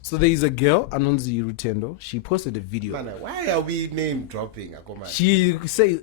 So there is a girl, Anonzi Rutendo. She posted a video. Man, why are we name dropping? Akoma? She says,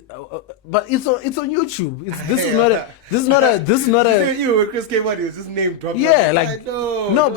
but it's on YouTube. This is not a. Even when Chris came out, he was just name dropping. Yeah, like no,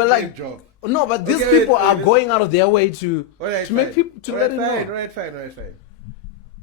but these people are going out of their way to make people to let it know. All right, fine.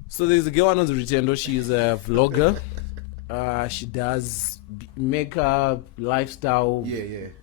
So there's a girl, Anonzi Rutendo. She is a vlogger. She does makeup, lifestyle,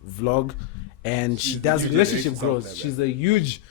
vlog. And she does relationship growth. She's a huge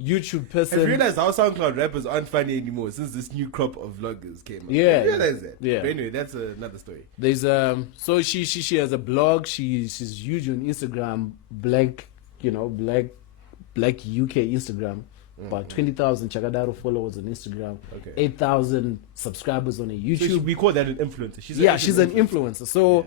YouTube person. Have you realized how SoundCloud rappers aren't funny anymore since this new crop of vloggers came out? Yeah. Have you realized that? Yeah. But anyway, that's another story. There's so she has a blog. She's huge on Instagram, black UK Instagram. About 20,000 Chakadaro followers on Instagram. Okay. 8,000 subscribers on a YouTube. So we call that an influencer. She's an influencer. So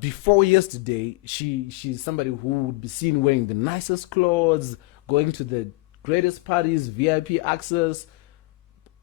before yesterday, she's somebody who would be seen wearing the nicest clothes, going to the greatest parties, VIP access,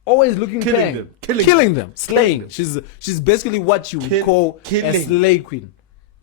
always looking killing them, slaying. She's basically what you would call a slay queen.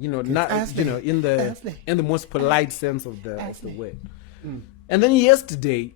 In the most polite sense of the word. And then yesterday,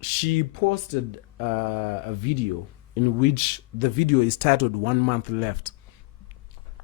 she posted a video in which the video is titled 1 month left.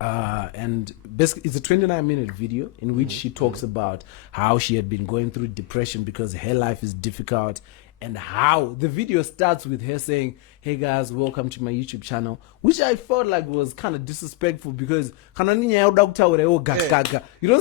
And basically it's a 29-minute video in which she talks about how she had been going through depression because her life is difficult, and how the video starts with her saying, "Hey guys, welcome to my YouTube channel," which I felt like was kind of disrespectful because you don't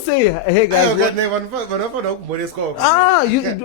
say, "Hey guys,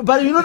but you know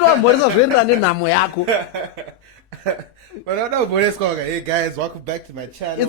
hey guys, welcome back to my channel."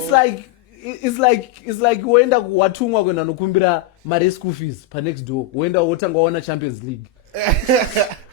It's like uenda watumwa kwenda nokumbira mare school fees pa next door, uenda wotanga waona Champions League.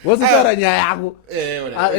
What's the nyaya yako?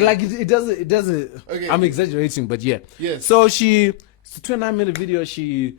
Like it doesn't. Okay. I'm exaggerating, but yeah. Yes. So it's a 29-minute video. She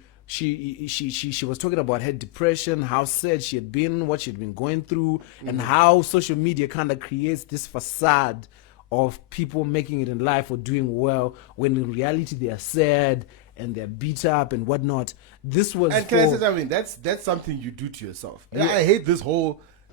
was talking about her depression, how sad she had been, what she had been going through, and how social media kind of creates this facade of people making it in life or doing well when in reality they are sad and they're beat up and whatnot. This was can I say something? That's something you do to yourself. Yeah. I hate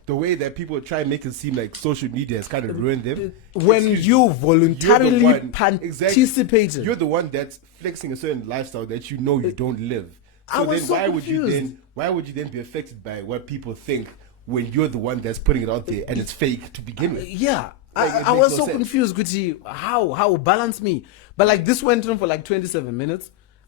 the way that people try and make it seem like social media has kind of ruined them. When you voluntarily participated. You're the one that's flexing a certain lifestyle that you know you don't live. So then why would you then be affected by what people think when you're the one that's putting it out there and it's fake to begin with? Yeah. I was so confused, Gucci, how balance me. But like this went on for like 27 minutes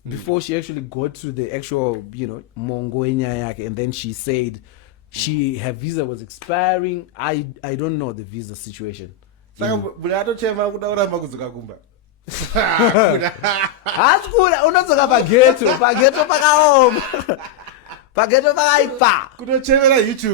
before she actually got to the actual, Mongoenya, and then she said her visa was expiring. I don't know the visa situation. YouTube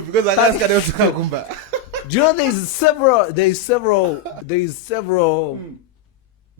because I do you know there's several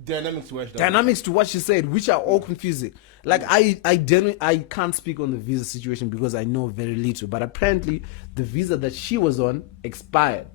dynamics to what she said, which are all confusing. Like I can't speak on the visa situation because I know very little, but apparently the visa that she was on expired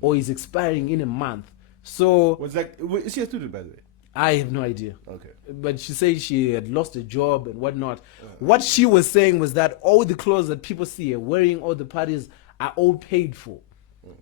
or is expiring in a month. So is she a student, by the way? I have no idea. Okay. But she said she had lost a job and whatnot. What she was saying was that all the clothes that people see her wearing, all the parties are all paid for.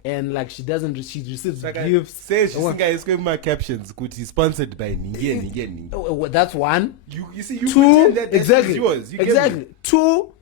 And like she receives gifts. Says she's going my captions. Could he sponsored by Ningen? That's one. You see, you two, that exactly. Yours. Exactly. Two,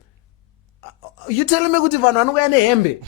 you telling me kuti vanhu vanongaya nehembe.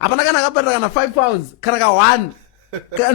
Apana kana 5 pounds, kana 1.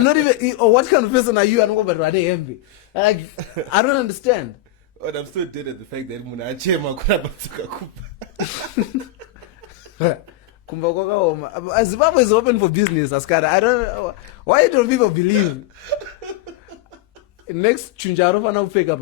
Not even, or what kind of person are you? I don't go, but envy. Like, I don't understand. But I'm still dead at the fact that Muna Chema Zimbabwe is open for business, Askara. I don't know. Why don't people believe? Next Chunjaro fana upeka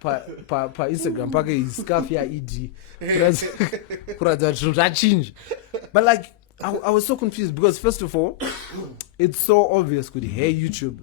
pa Instagram pake scarf ya ED. Kura change. But like I was so confused because first of all, it's so obvious could hey YouTube,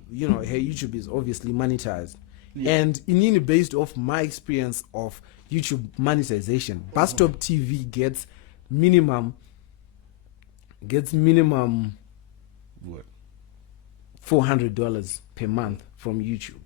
hey YouTube is obviously monetized. Yeah. And in based off my experience of YouTube monetization, Bus Stop TV gets minimum what? $400 per month from YouTube.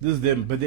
This is them, but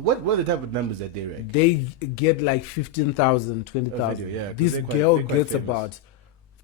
what are the type of numbers that they rank? They get like 15,000, 20,000. Yeah, this girl gets about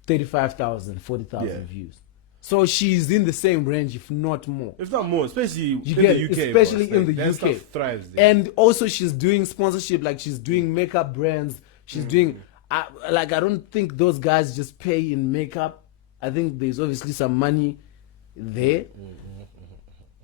35,000, 40,000 views. So she's in the same range, if not more. If not more, especially in the UK. Especially in the UK. Stuff thrives there. And also she's doing sponsorship, like she's doing makeup brands. She's doing, I don't think those guys just pay in makeup. I think there's obviously some money there.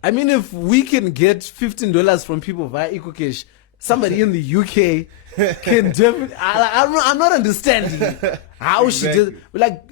I mean, if we can get $15 from people via EcoCash, somebody in the UK can definitely. I'm not understanding how she just like.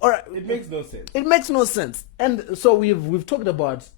All right, it makes no sense. It makes no sense. And so we've talked about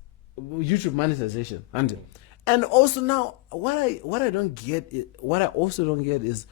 YouTube monetization, and also now what I don't get what I also don't get is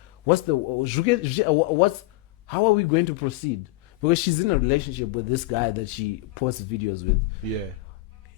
how are we going to proceed? Because she's in a relationship with this guy that she posts videos with. Yeah.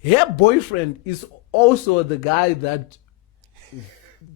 Her boyfriend is also the guy that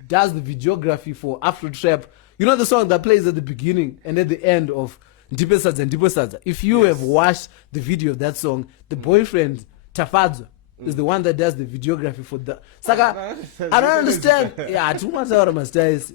does the videography for Afro Trap. You know the song that plays at the beginning and at the end of Ndipo Sadza and Ndipo Sadza. If you have watched the video of that song, the boyfriend Tafadzwa is the one that does the videography for the Saka. I don't understand. Yeah, too much out of my styles.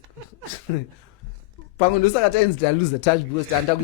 Pangundo Saka times I lose the touch because I don't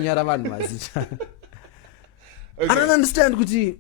understand Kuti.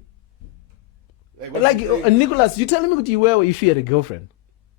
Like Nicholas, you telling me Kuti where if you had a girlfriend?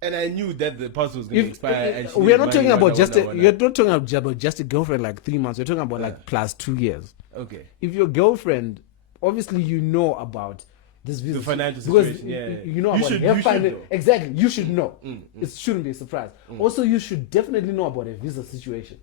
And I knew that the pass was going to expire. And we are not talking about you're not talking about just a girlfriend like 3 months. We're talking about like plus 2 years. Okay. If your girlfriend, obviously you know about this visa, the financial situation. You know about her finance. Exactly, you should know. It shouldn't be a surprise. Also, you should definitely know about a visa situation.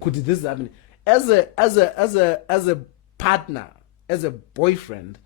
Could this happen? As a partner, as a boyfriend,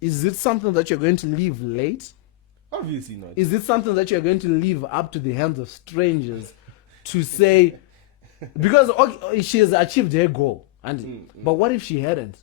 is it something that you're going to leave late? Obviously not. Is it something that you're going to leave up to the hands of strangers to say, because she has achieved her goal, but what if she hadn't?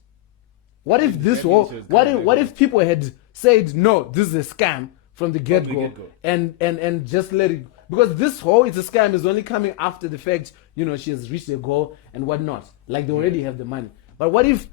What if what if people had said no, this is a scam from the get-go, and just let it, because this whole it's a scam is only coming after the fact, she has reached her goal and whatnot, like they already have the money. But what if,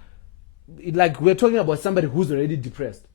like we're talking about somebody who's already depressed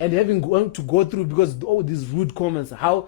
and having to go through because these rude comments, I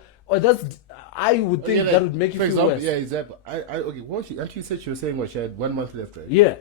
would think that would make you feel worse. Yeah, exactly. Okay, well, she said she was saying she had 1 month left, right? Yeah.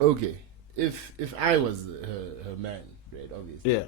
Okay, if I was her man, right, obviously. Yeah.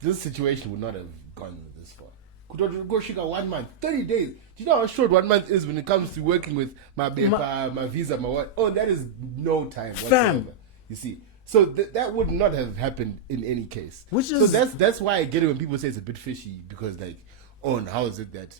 This situation would not have gone this far. Could go she got 1 month, 30 days. Do you know how short 1 month is when it comes to working with my visa, my what? Oh, that is no time whatsoever. You see. So that would not have happened in any case. So that's why I get it when people say it's a bit fishy, because like, oh, how is it that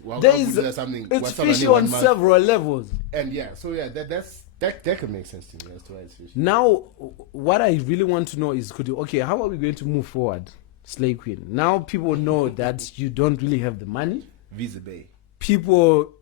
something? It's fishy on several levels. And yeah, so yeah, that could make sense to me as to why it's fishy. Now, what I really want to know is, how are we going to move forward, Slay Queen? Now people know that you don't really have the money. Visa Bay. People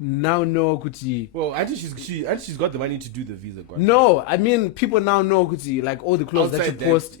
now know Kuti. Well, I think she's got the money to do the visa. No, I mean people now know Kuti, like all the clothes outside that you post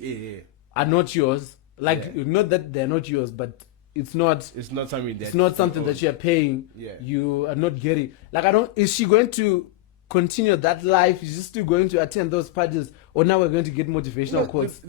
are not yours. Like not that they're not yours, but it's not something that you are paying. Yeah. You are not getting. Like is she going to continue that life? Is she still going to attend those parties, or now we're going to get motivational quotes?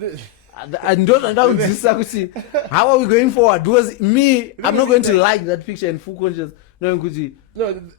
How are we going forward? Because I'm not going to like that picture in full conscience. No,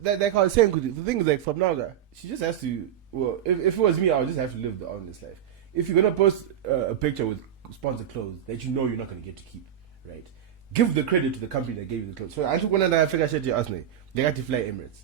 like I was saying, the thing is, like, from now, she just has to. Well, if it was me, I would just have to live the honest life. If you're gonna post a picture with sponsored clothes that you know you're not gonna get to keep, right? Give the credit to the company that gave you the clothes. So I took one and I figured I said to ask me, they got to fly Emirates,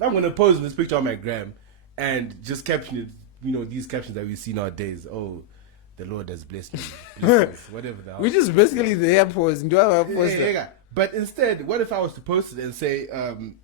I'm gonna post this picture on my gram and just caption it. You know, these captions that we see nowadays. Oh, the Lord has blessed me. Whatever the hell. Which is basically the airports. Do I have a poster? Yeah. But instead, what if I was to post it and say,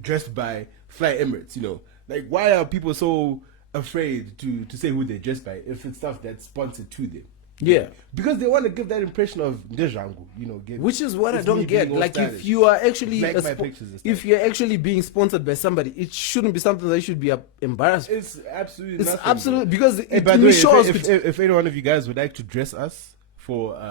dressed by Fly Emirates? You know, like, why are people so afraid to say who they're dressed by if it's stuff that's sponsored to them? Yeah, because they want to give that impression of Ndejangu, you know. Which is what I don't get. Like, if you are actually if you're actually being sponsored by somebody, it shouldn't be something that should be embarrassed. It's absolutely it's nothing, absolutely because if any one of you guys would like to dress us for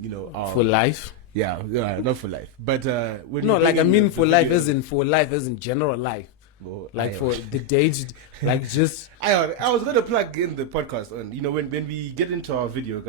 you know, for life. Yeah, not for life, but when no, like I mean for life, as in general life. Well, like for the date, like just. I was gonna plug in the podcast on, you know, when we get into our video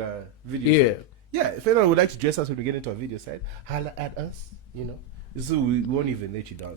yeah side. Yeah, if anyone would like to dress us when we get into our video side, holla at us, you know. So we won't even let you down.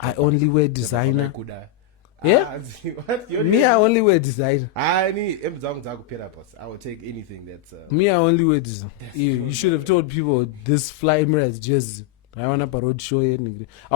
I only wear designer. Yeah, me I only wear designer. I will take anything that's. Me I only wear designer. You should have told people this Fly Emirates just. I want a road show. I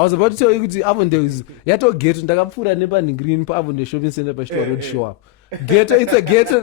was about to tell you, there is yato ghetto. Ndakapfura nepa green pa avonde shopping center pa chito road show up. Ghetto, it's a ghetto.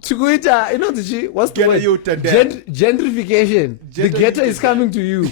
Chikuita, you know the what's the word? Gentrification. The ghetto is coming to you.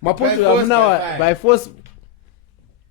Mapoto now by force.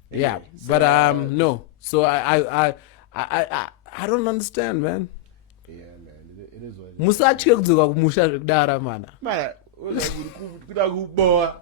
Yeah, but no. So I don't understand, man. Yeah, man. It is what it is. Musachi kuzuka kumusha dara mana. Wow.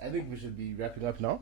I think we should be wrapping up now.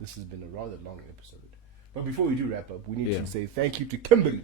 This has been a rather long episode. But before we do wrap up, we need to say thank you to Kimberly.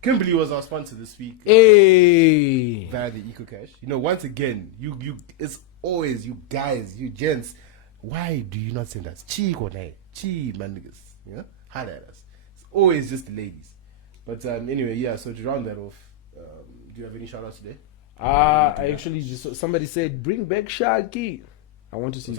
Kimberly was our sponsor this week. Hey. Via the EcoCash. You know, once again, you it's always you guys, you gents. Why do you not send us cheek or nay? Cheek, man, niggas. You know? Holla at us. It's always just the ladies. But anyway, yeah, so to round that off, do you have any shout outs today? I actually just somebody said bring back Shaggy. I want to see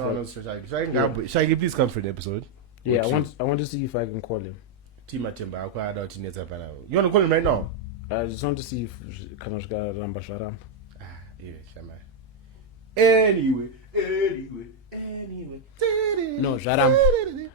Shaggy, please come for an episode. Yeah, I want to see if I can call him. You want to call him right now? I just want to see if Kanashka Ramba Sharam. Yeah, Shama. Anyway. No, Sharam.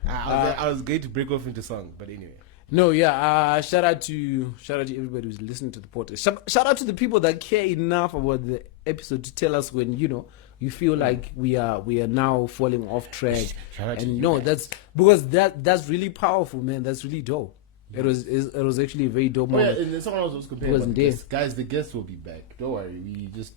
I was going to break off into song, but anyway. No, yeah. Shout out to everybody who's listening to the podcast. Shout out to the people that care enough about the episode to tell us when you feel like we are now falling off track. And no, that's because that's really powerful, man. That's really dope. It was actually a very dope moment. Yeah, and someone else was comparing. Guys, the guests will be back. Don't worry. We just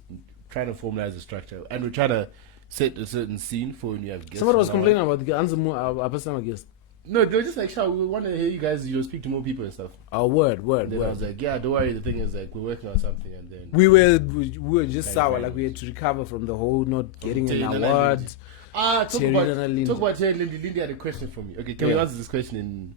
trying to formalize the structure, and we're trying to set a certain scene for when you have guests. Somebody was complaining about the Anzamu, our guest. No, they were just like, "Shah, we want to hear you guys, speak to more people and stuff." Oh, word. I was like, "Yeah, don't worry. The thing is, like, we're working on something." And then we were just sour, like we had to recover from the whole not getting an award. Talk about Terry Lindy. Lindy had a question for me. Okay, can we answer this question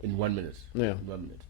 in 1 minute? Yeah, 1 minute.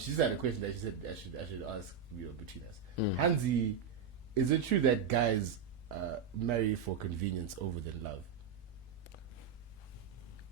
She just had a question that she said I should ask between us. Hansi, is it true that guys marry for convenience over than love?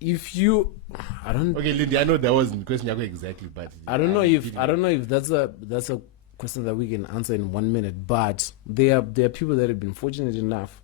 Okay, Lindy, I know that wasn't the question exactly, but I don't know if that's a question that we can answer in 1 minute. But there are people that have been fortunate enough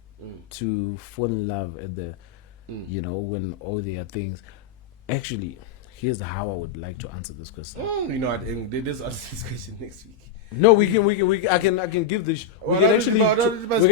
to fall in love at the when all their things. Actually, here's how I would like to answer this question. You know what? They just answer this question next week. No, we can. I can give this. We can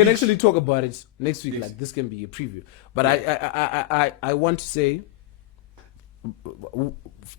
actually talk about it next week. Like this can be a preview. But I want to say,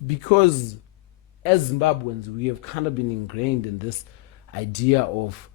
because as Zimbabweans, we have kind of been ingrained in this idea of.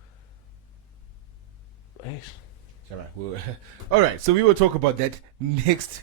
All right, so we will talk about that next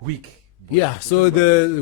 week. Yeah, so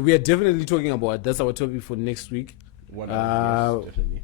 we are definitely talking about that's our topic for next week. Definitely.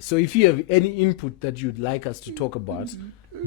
So if you have any input that you'd like us to talk about,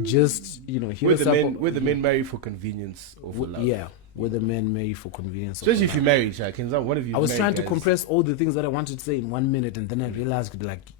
just hit us up. Where the men marry for convenience or for love? Yeah, where the men marry for convenience. Especially if you marry, one of you. I was trying to compress all the things that I wanted to say in 1 minute, and then I realized like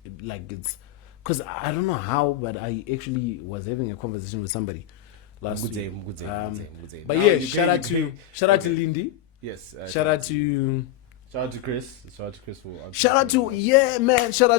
it's because I don't know how, but I actually was having a conversation with somebody last week. But yeah, shout out to Lindy. Yes. Shout out to Shout out to Chris. For Shout out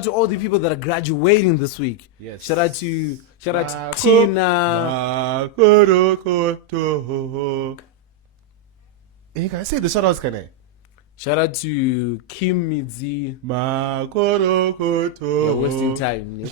to all the people that are graduating this week. Yes. Shout out to Tina. Hey, can I say the shout outs, can I? Shout out to Kim Midzi. You're wasting time.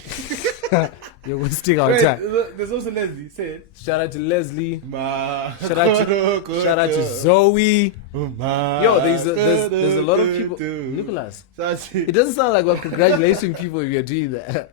You're wasting our time. There's also Leslie. Say it. Shout out to Leslie. Shout out to Zoe. Yo, there's a lot of people. Nicholas, it doesn't sound like we're congratulating people if you're doing that.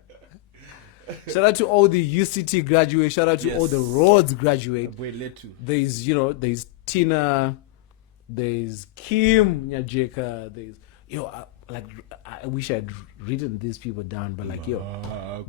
Shout out to all the UCT graduates. Shout out to all the Rhodes graduates. There's Tina. There's Kim Nyajeka. I wish I'd written these people down, but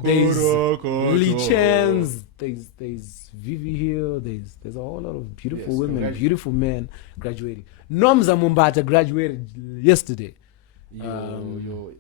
there's Lee Chans, there's Vivi here, there's a whole lot of beautiful women, beautiful men graduating. Nomza Mumbata graduated yesterday. Your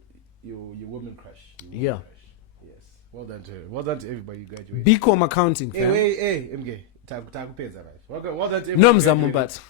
woman crush. Yeah. Crush. Yes. Well done to her. Well done to everybody who graduated. BCom accounting. Hey, MG. Well done to everybody. Nomza Mumbata.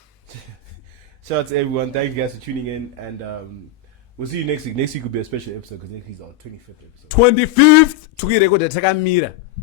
Shout out to everyone. Thank you guys for tuning in, and we'll see you next week. Next week will be a special episode because next week is our 25th episode. 25th.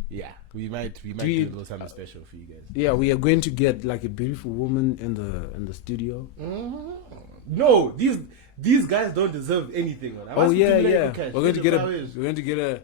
Yeah, we might do a little something special for you guys. Yeah, we are going to get like a beautiful woman in the studio. Mm-hmm. No, these guys don't deserve anything. We're going to get a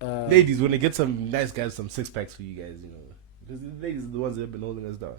ladies. When they get some nice guys, some 6-packs for you guys, because the ladies are the ones that have been holding us down.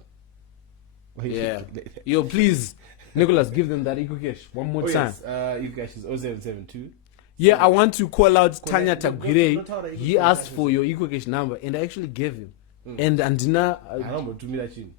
Yeah. Yo, please, Nicholas, give them that Eco Cash one more time. Yes, Eco Cash is 0772. Yeah, I want to call out Tanya Tagwire. He asked for your Eco Cash number, and I actually gave him. And Andina. I don't know, to me that chin.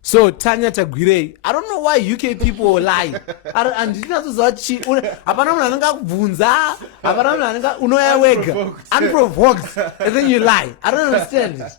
So Tanya Tagwire, I don't know why UK people lie. Andina tuzochi. Apana mnanga kubvunza. Apana mnanga unoyawega. Unprovoked. And then you lie. I don't understand it.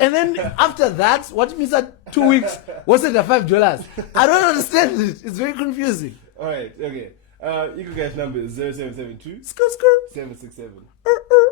And then after that, what means that 2 weeks? What's it, $5? I don't understand it. It's very confusing. All right, okay. Eco Cash number is 0772 767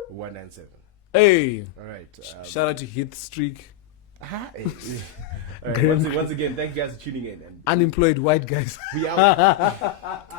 197. Hey. All right. Shout out to Heath Streak. All right, once again, thank you guys for tuning in. And unemployed white guys. we out.